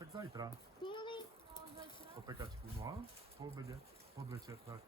Tak zajtra. Minulý. No, zajtra. Po pekačku. No a? Po obede. Podvečer, tak.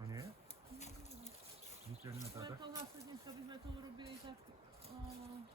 A nie? Vyťahneme To je tak. to zase dneska by sme to urobili tak,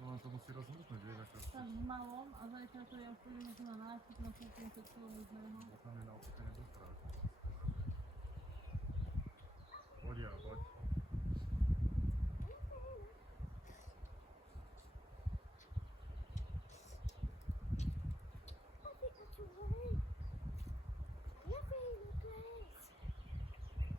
No len to musí rozmrznúť, vieš, ako tak v malom a zajtra to ja pôjdem možno na nákup, na kúpim to celovozného. tam je na opýtanie do správy. Poď ja, poď.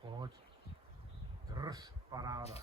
Poď. Drž, paráda.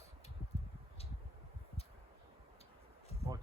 Poď.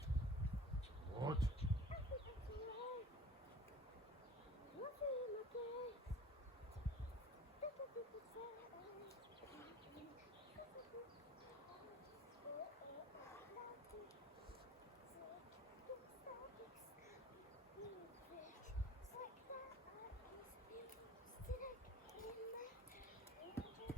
Poď.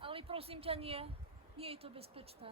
Ale prosím ťa, nie. Nie je to bezpečné.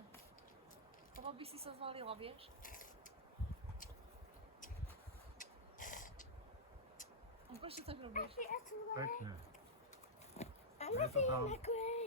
Lebo by si sa zvalila, vieš? A prečo tak robíš? Pekne. I'm Je not to tam. feeling great.